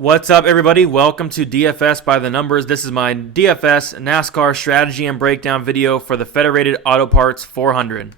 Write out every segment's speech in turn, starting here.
What's up, everybody? Welcome to DFS by the Numbers. This is my DFS NASCAR strategy and breakdown video for the Federated Auto Parts 400.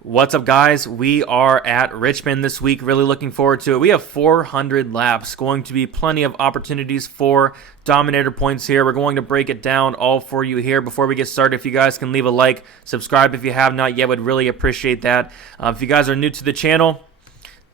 What's up, guys? We are at Richmond this week. Really looking forward to it. We have 400 laps. Going to be plenty of opportunities for Dominator points here. We're going to break it down all for you here. Before we get started, if you guys can leave a like, subscribe if you have not yet, would really appreciate that. If you guys are new to the channel,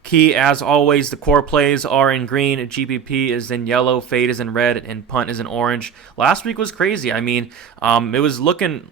key as always, the core plays are in green, GPP is in yellow, fade is in red, and punt is in orange. Last week was crazy. I mean, it was looking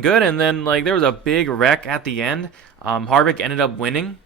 good, and then there was a big wreck at the end. Harvick ended up winning,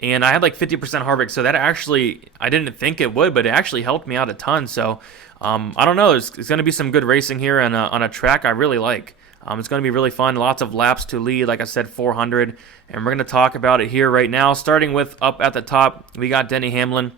and I had 50% Harvick, so that actually, I didn't think it would, but it actually helped me out a ton. So I don't know, it's going to be some good racing here on a track I really like. It's going to be really fun, lots of laps to lead, like I said, 400, and we're going to talk about it here right now. Starting with up at the top, we got Denny Hamlin.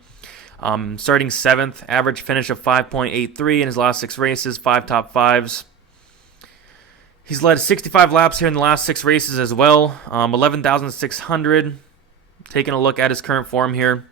Starting 7th, average finish of 5.83 in his last 6 races, 5 top 5s. He's led 65 laps here in the last 6 races as well, 11,600. Taking a look at his current form here,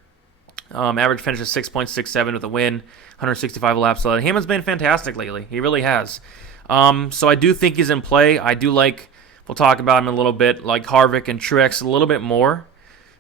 average finish of 6.67 with a win, 165 laps led. Hamlin's been fantastic lately. He really has. So I do think he's in play. I do like, we'll talk about him in a little bit, like Harvick and Truex a little bit more.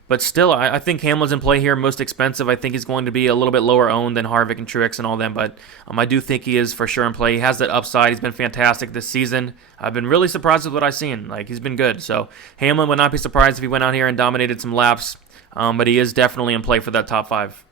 But still, I think Hamlin's in play here, most expensive. I think he's going to be a little bit lower owned than Harvick and Truex and all them. But I do think he is for sure in play. He has that upside. He's been fantastic this season. I've been really surprised with what I've seen. He's been good. So Hamlin would not be surprised if he went out here and dominated some laps. But he is definitely in play for that top 5.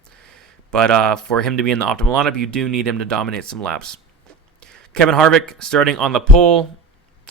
But for him to be in the optimal lineup, you do need him to dominate some laps. Kevin Harvick starting on the pole.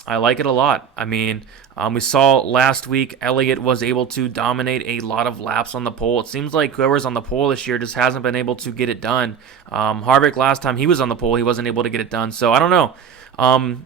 I like it a lot. I mean, we saw last week Elliott was able to dominate a lot of laps on the pole. It seems like whoever's on the pole this year just hasn't been able to get it done. Harvick, last time he was on the pole, he wasn't able to get it done. So I don't know.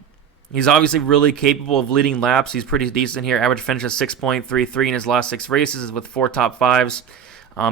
He's obviously really capable of leading laps. He's pretty decent here. Average finish of 6.33 in his last 6 races with 4 top 5s.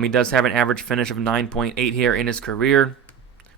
He does have an average finish of 9.8 here in his career,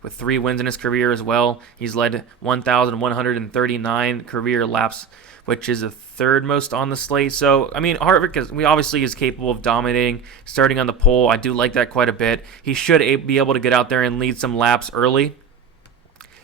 with 3 wins in his career as well. He's led 1,139 career laps, which is the 3rd most on the slate. So, I mean, Harvick is capable of dominating, starting on the pole. I do like that quite a bit. He should be able to get out there and lead some laps early.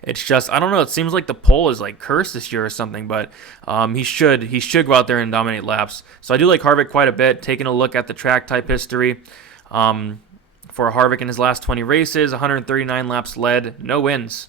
It's just, I don't know, it seems like the pole is cursed this year or something, but he should go out there and dominate laps. So I do like Harvick quite a bit. Taking a look at the track type history, for Harvick in his last 20 races, 139 laps led, no wins.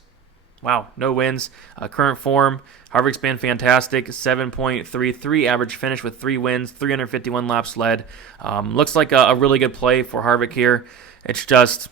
Wow, no wins. Current form, Harvick's been fantastic, 7.33 average finish with 3 wins, 351 laps led. Looks like a really good play for Harvick here. It's just,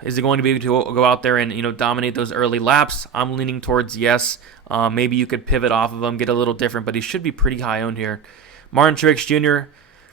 is he going to be able to go out there and dominate those early laps? I'm leaning towards yes. Maybe you could pivot off of him, get a little different, but he should be pretty high owned here. Martin Truex Jr.,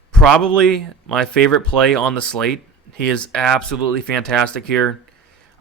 probably my favorite play on the slate. He is absolutely fantastic here.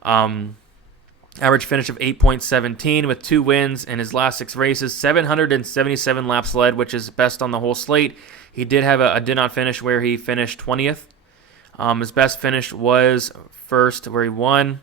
Average finish of 8.17 with 2 wins in his last 6 races, 777 laps led, which is best on the whole slate. He did have a did not finish where he finished 20th. His best finish was first where he won,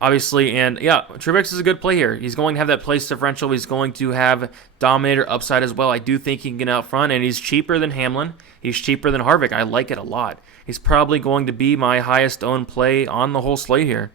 obviously. And yeah, Truex is a good play here. He's going to have that place differential. He's going to have dominator upside as well. I do think he can get out front, and he's cheaper than Hamlin. He's cheaper than Harvick. I like it a lot. He's probably going to be my highest owned play on the whole slate here.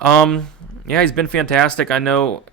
Yeah, he's been fantastic. I know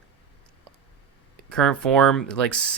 current form,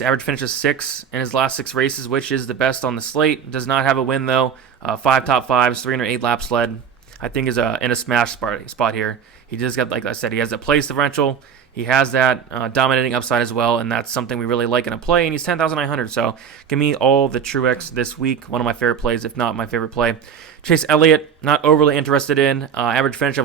average finish of 6 in his last 6 races, which is the best on the slate. Does not have a win though. 5 top 5s, 308 laps led. I think is in a smash spot here. He just got, like I said, he has a place differential. He has that dominating upside as well, and that's something we really like in a play, and he's 10,900. So give me all the Truex this week. One of my favorite plays, if not my favorite play. Chase Elliott, not overly interested in. Average finish of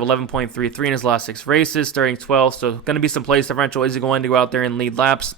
11.33 in his last 6 races, starting 12th. So going to be some place differential. Is he going to go out there and lead laps?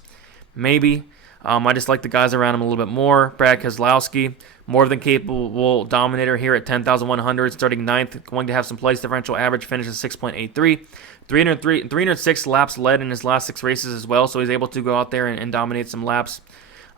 Maybe. I just like the guys around him a little bit more. Brad Keselowski, more than capable dominator here at 10,100, starting 9th. Going to have some place differential. Average finish is 6.83. 306 laps led in his last 6 races as well, so he's able to go out there and dominate some laps.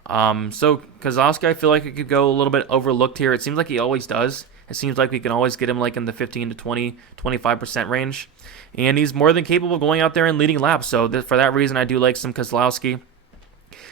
So Keselowski, I feel like it could go a little bit overlooked here. It seems like he always does. It seems like we can always get him in the 15 to 20, 25% range. And he's more than capable of going out there and leading laps. So for that reason, I do like some Keselowski.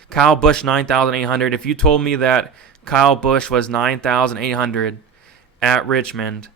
Kyle Busch 9,800. If you told me that Kyle Busch was 9,800 at Richmond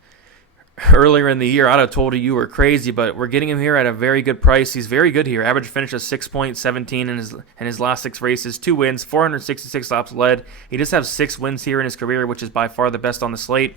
earlier in the year, I'd have told you were crazy, but we're getting him here at a very good price. He's very good here. Average finish of 6.17 in his last 6 races, 2 wins, 466 laps led. He does have 6 wins here in his career, which is by far the best on the slate,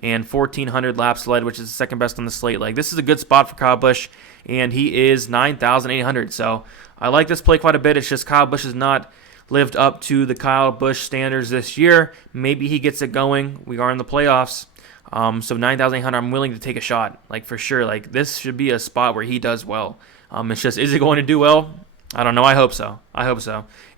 and 1,400 laps led, which is the second best on the slate. Like, this is a good spot for Kyle Busch, and he is 9,800. So I like this play quite a bit. It's just Kyle Busch has not lived up to the Kyle Busch standards this year. Maybe he gets it going. We are in the playoffs. So 9,800, I'm willing to take a shot, like, for sure. Like, this should be a spot where he does well. It's just, is it going to do well? I don't know. I hope so.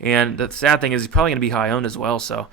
And the sad thing is he's probably going to be high owned as well. So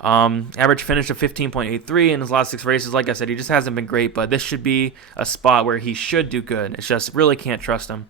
average finish of 15.83 in his last 6 races. Like I said, he just hasn't been great, but this should be a spot where he should do good. It's just really can't trust him.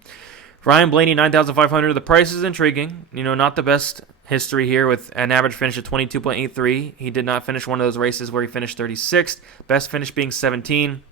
Ryan Blaney, 9,500. The price is intriguing. Not the best history here with an average finish of 22.83. He did not finish one of those races where he finished 36th. Best finish being 17.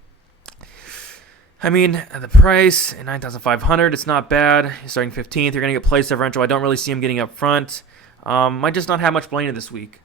I mean, the price, 9,500, it's not bad. He's starting 15th. You're going to get place differential. I don't really see him getting up front. Might just not have much Blaney this week.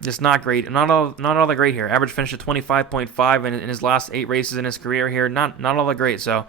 Just not great. Not all that great here. Average finish of 25.5 in his last 8 races in his career here. Not all that great. So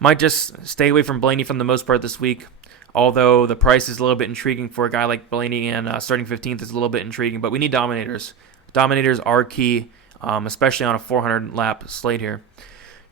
might just stay away from Blaney for the most part this week. Although the price is a little bit intriguing for a guy like Blaney, and starting 15th is a little bit intriguing. But we need dominators. Dominators are key, especially on a 400-lap slate here.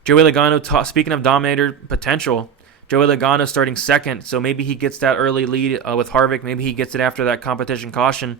Joey Logano, speaking of dominator potential, Joey Logano starting 2nd, so maybe he gets that early lead with Harvick. Maybe he gets it after that competition caution.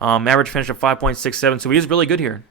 Average finish of 5.67, so he is really good here.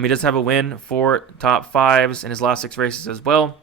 He does have a win, 4 top 5s in his last 6 races as well.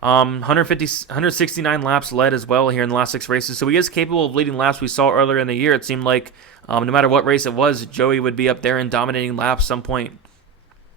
169 laps led as well here in the last 6 races. So he is capable of leading laps. We saw earlier in the year, it seemed like no matter what race it was, Joey would be up there and dominating laps some point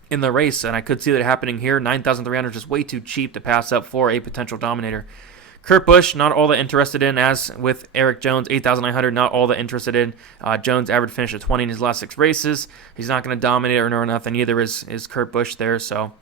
in the race. And I could see that happening here. 9,300 is just way too cheap to pass up for a potential dominator. Kurt Busch, not all that interested in, as with Eric Jones, 8,900, not all that interested in. Jones average finish of 20 in his last 6 races. He's not going to dominate or nothing. Neither is Kurt Busch there, so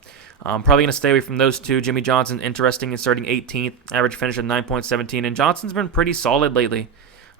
probably going to stay away from those two. Jimmy Johnson, interesting in starting 18th, average finish of 9.17, and Johnson's been pretty solid lately.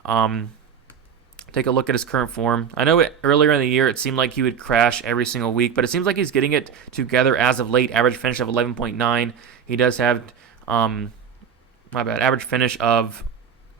Take a look at his current form. I know earlier in the year it seemed like he would crash every single week, but it seems like he's getting it together as of late. Average finish of 11.9. He does have, average finish of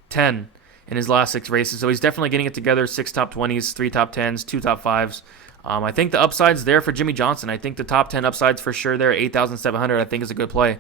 10 in his last 6 races, so he's definitely getting it together. 6 top 20s, 3 top 10s, 2 top 5s. I think the upside's there for Jimmy Johnson. I think the top 10 upside's for sure there. 8,700 I think is a good play.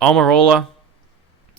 Almirola,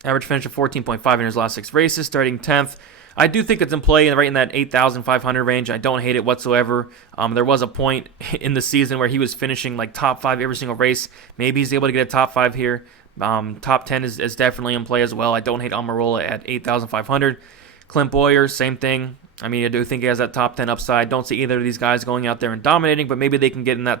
average finish of 14.5 in his last 6 races, starting 10th. I do think it's in play right in that 8,500 range. I don't hate it whatsoever. There was a point in the season where he was finishing like top 5 every single race. Maybe he's able to get a top 5 here. Top 10 is definitely in play as well. I don't hate Almirola at 8,500. Clint Boyer, same thing. I mean, I do think he has that top 10 upside. Don't see either of these guys going out there and dominating, but maybe they can get in that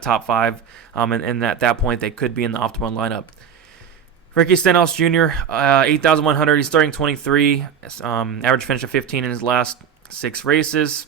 top 5, and at that point they could be in the optimal lineup. Ricky Stenhouse Jr., 8,100. He's starting 23. Average finish of 15 in his last 6 races.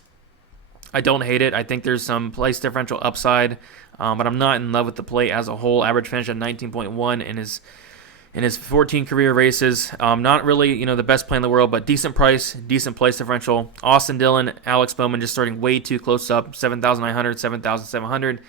I don't hate it. I think there's some place differential upside, but I'm not in love with the play as a whole. Average finish of 19.1 in his 14 career races. Not really, the best play in the world, but decent price, decent place differential. Austin Dillon, Alex Bowman just starting way too close up. 7,900, 7,700.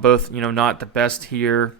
Both, not the best here.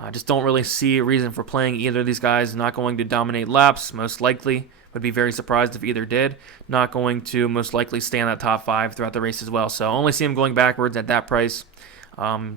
I just don't really see a reason for playing either of these guys. Not going to dominate laps, most likely. Would be very surprised if either did. Not going to most likely stay in that top 5 throughout the race as well. So only see him going backwards at that price.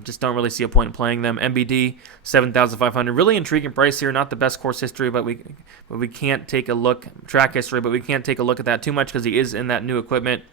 Just don't really see a point in playing them. MBD, 7,500. Really intriguing price here. Not the best course history, but we can't take a look. Track history, but we can't take a look at that too much because he is in that new equipment.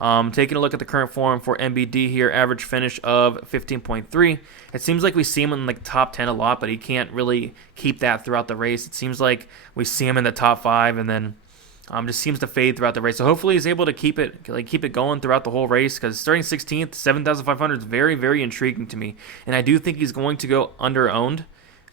Taking a look at the current form for MBD here, average finish of 15.3. It seems like we see him in the top 10 a lot, but he can't really keep that throughout the race. It seems like we see him in the top 5 and then just seems to fade throughout the race. So hopefully he's able to keep it going throughout the whole race, because starting 16th, 7,500 is very, very intriguing to me. And I do think he's going to go under-owned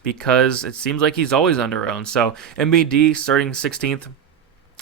because it seems like he's always under-owned. So MBD starting 16th,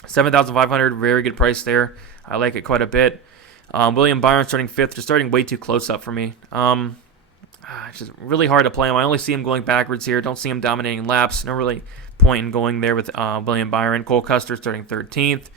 7,500, very good price there. I like it quite a bit. William Byron starting 5th, just starting way too close up for me. It's just really hard to play him. I only see him going backwards here. Don't see him dominating laps. No really point in going there with William Byron. Cole Custer starting 13th.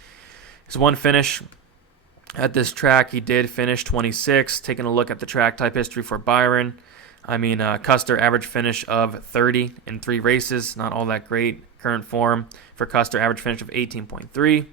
His one finish at this track, he did finish 26th. Taking a look at the track type history for Byron, Custer average finish of 30 in 3 races. Not all that great. Current form for Custer, average finish of 18.3.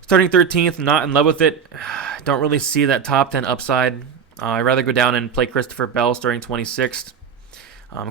Starting 13th, not in love with it. Don't really see that top 10 upside. I'd rather go down and play Christopher Bell starting 26th.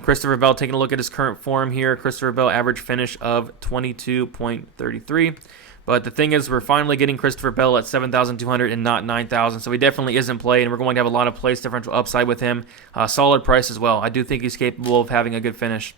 Christopher Bell, taking a look at his current form here. Christopher Bell, average finish of 22.33. But the thing is, we're finally getting Christopher Bell at 7,200 and not 9,000. So he definitely isn't played, and we're going to have a lot of place differential upside with him. Solid price as well. I do think he's capable of having a good finish.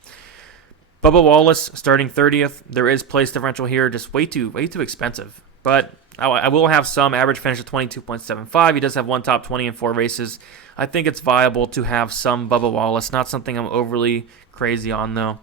Bubba Wallace, starting 30th. There is place differential here, just way too expensive. But I will have some. Average finish of 22.75. He does have one top 20 in 4 races. I think it's viable to have some Bubba Wallace. Not something I'm overly crazy on, though.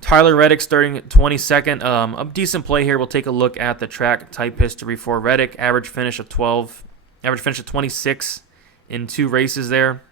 Tyler Reddick starting 22nd. A decent play here. We'll take a look at the track type history for Reddick. Average finish of 26 in 2 races there.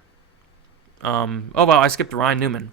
Oh, wow, I skipped Ryan Newman.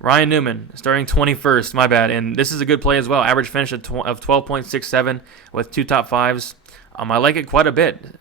Ryan Newman, starting 21st, my bad. And this is a good play as well. Average finish of 12.67 with 2 top 5s. I like it quite a bit.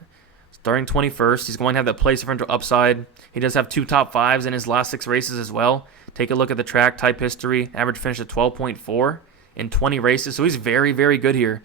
Starting 21st, he's going to have that place differential upside. He does have 2 top 5s in his last 6 races as well. Take a look at the track type history. Average finish of 12.4 in 20 races. So he's very, very good here.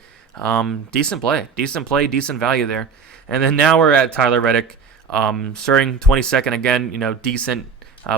Decent play, decent value there. And then now we're at Tyler Reddick. Starting 22nd again, decent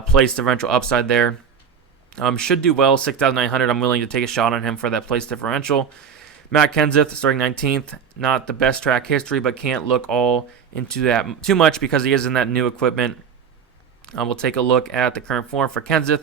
place differential upside there. Should do well, 6,900. I'm willing to take a shot on him for that place differential. Matt Kenseth, starting 19th. Not the best track history, but can't look all into that too much because he is in that new equipment. We'll take a look at the current form for Kenseth.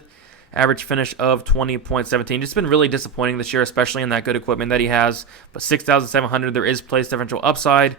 Average finish of 20.17. Just been really disappointing this year, especially in that good equipment that he has. But 6,700, there is place differential upside.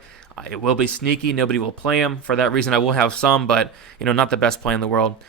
It will be sneaky. Nobody will play him. For that reason, I will have some, but not the best play in the world.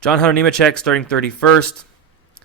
John Hunter Nemechek, starting 31st,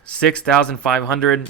6,500.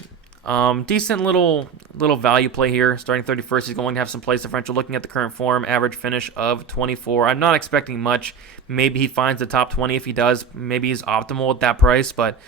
Decent little value play here. Starting 31st, he's going to have some place differential. Looking at the current form, average finish of 24. I'm not expecting much. Maybe he finds the top 20. If he does, maybe he's optimal at that price, but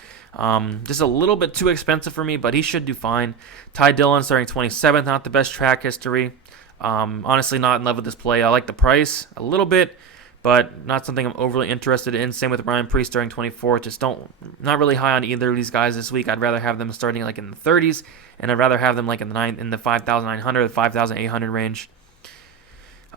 just a little bit too expensive for me, but he should do fine. Ty Dillon, starting 27th, not the best track history. Honestly, not in love with this play. I like the price a little bit, but not something I'm overly interested in. Same with Ryan Preece starting 24th. Just not really high on either of these guys this week. I'd rather have them starting like in the 30s, and I'd rather have them like in the 5,900, 5,800 range.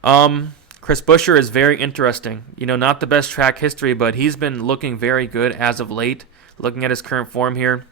Chris Buescher is very interesting. Not the best track history, but he's been looking very good as of late. Looking at his current form here,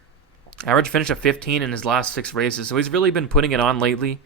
average finish of 15 in his last 6 races. So he's really been putting it on lately,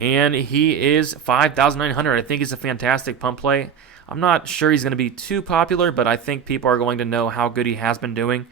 and he is 5,900. I think he's a fantastic pump play. I'm not sure he's going to be too popular, but I think people are going to know how good he has been doing.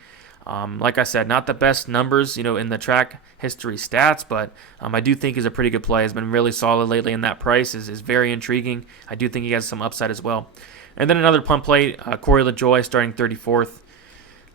Like I said, not the best numbers, in the track history stats, but I do think he's a pretty good play. He's been really solid lately, and that price is very intriguing. I do think he has some upside as well. And then another pump play, Corey LaJoie, starting 34th.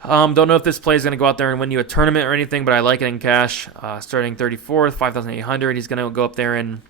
Don't know if this play is going to go out there and win you a tournament or anything, but I like it in cash. Starting 34th, 5,800. He's going to go up there and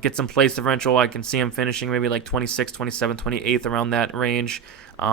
get some place differential. I can see him finishing maybe like 26th, 27th, 28th, around that range.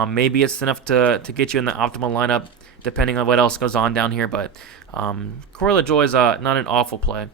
Maybe it's enough to get you in the optimal lineup, depending on what else goes on down here. But Corey LaJoie is not an awful play.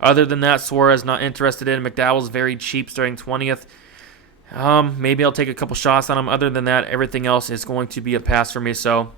Other than that, Suarez not interested in. McDowell's very cheap, starting 20th. Maybe I'll take a couple shots on him. Other than that, everything else is going to be a pass for me. So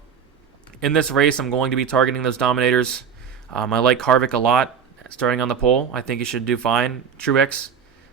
in this race, I'm going to be targeting those dominators. I like Harvick a lot. Starting on the pole, I think he should do fine. Truex,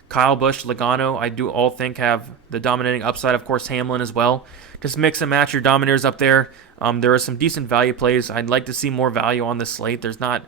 Kyle Busch, Logano, I do all think have the dominating upside. Of course, Hamlin as well. Just mix and match your dominators up there. There are some decent value plays. I'd like to see more value on this slate. There's not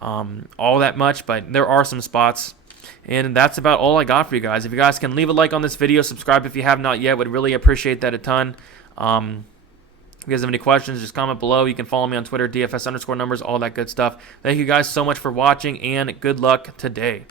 all that much, but there are some spots. And that's about all I got for you guys. If you guys can leave a like on this video, subscribe if you have not yet, would really appreciate that a ton. If you guys have any questions, just comment below. You can follow me on Twitter, DFS_numbers, all that good stuff. Thank you guys so much for watching, and good luck today.